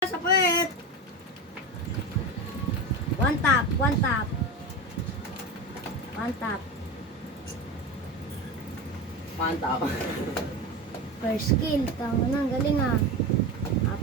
Sa puwet. One tap, one tap. One tap. Mantap. First skill, tama na, galing ah.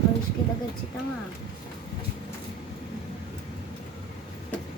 First skill agad si tanga.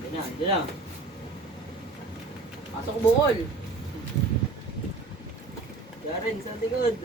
Hindi na. Pasok ko bukol. Yaren, sa likod.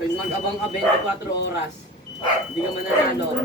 Kung mag-abang 24 oras, hindi ka mananalo.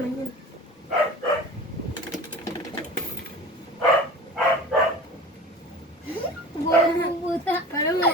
Buong puta. Kala mo.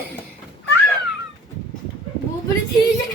Bubulit siya.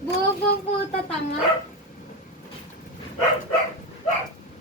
Buong puta, tanga.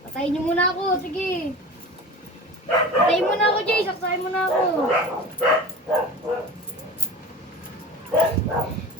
Patayin niyo muna ako, sige. Patayin mo na ako, Jay. Saksayin mo na ako.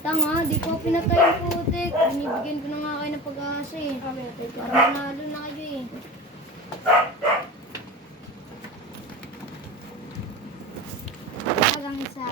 Tanga, di ko pinatay yung putik. Binibigyan ko na nga kayo ng pag-asa eh. Para manalo na kayo eh. Hanggang isa.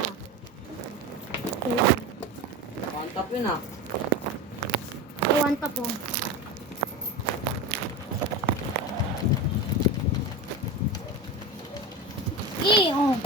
Mantap yun ah. One tap po.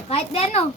Kahit din oh.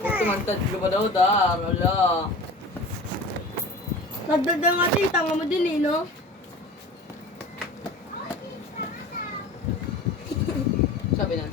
Tumantad ka ba daw, Dar? Wala. Nagdagdag nga tayo, tanga mo din eh, no? Sabi na.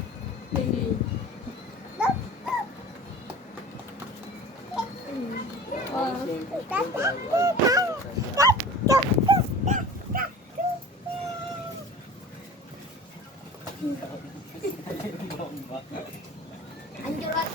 Anjurat.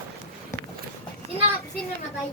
Sino namatay?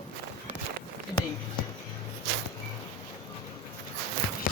Hindi.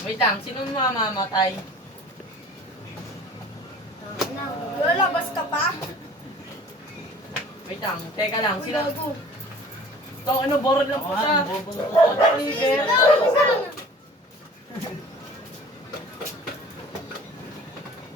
Wait lang, sino mamamatay? Lalabas ka pa? Wait lang, teka lang, sino? Gago. Ito, ano, borod lang po siya.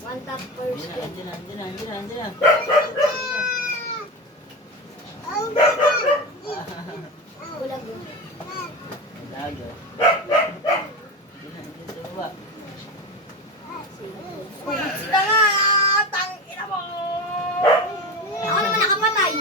One tap first kill. Andiyan. Kulag yun. Lago. Andiyan sa baba. Sila nga! Tangina mo! Ako naman nakapatay.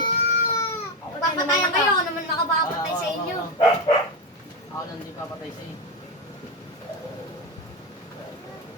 Papatayan kayo, ako naman makapapatay sa inyo. Ako lang di papatay sa'yo.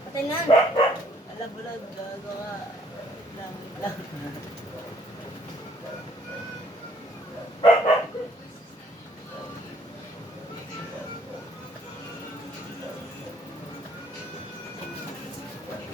Patay na. Alam mo lang, gago ka. Lang.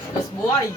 Tapos buhay.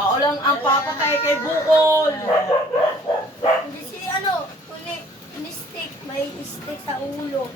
Ako lang ang papatay kay Bukol. Hindi si ano, kuni stick, may stick sa ulo.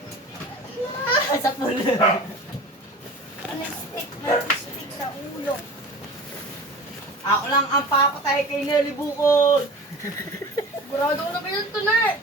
Ay, sa pulo. Kuni stick, may stick sa ulo. Ako lang ang papatay kay Nelly Bukol. Sigurado ko na ba yun, Tuner?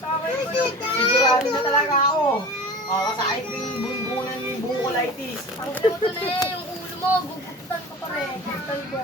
Sa akin ko yun. Sigurado na talaga ako. Sa akin yung bunbunan ni Bukolitis. Ang ina mo, Tuner, yung ulo mo, gugupitan ko pa rin. Gugupitan ko.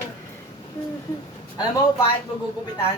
Alam mo bakit mo gugupitan?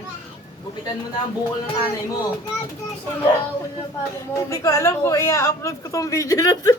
Gupitan mo na ang bukol ng nanay mo. Kasi makakul na pa mo. Hindi ko alam kung i-upload ko tong video na to.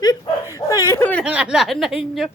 Tangina mo ng alanay nyo.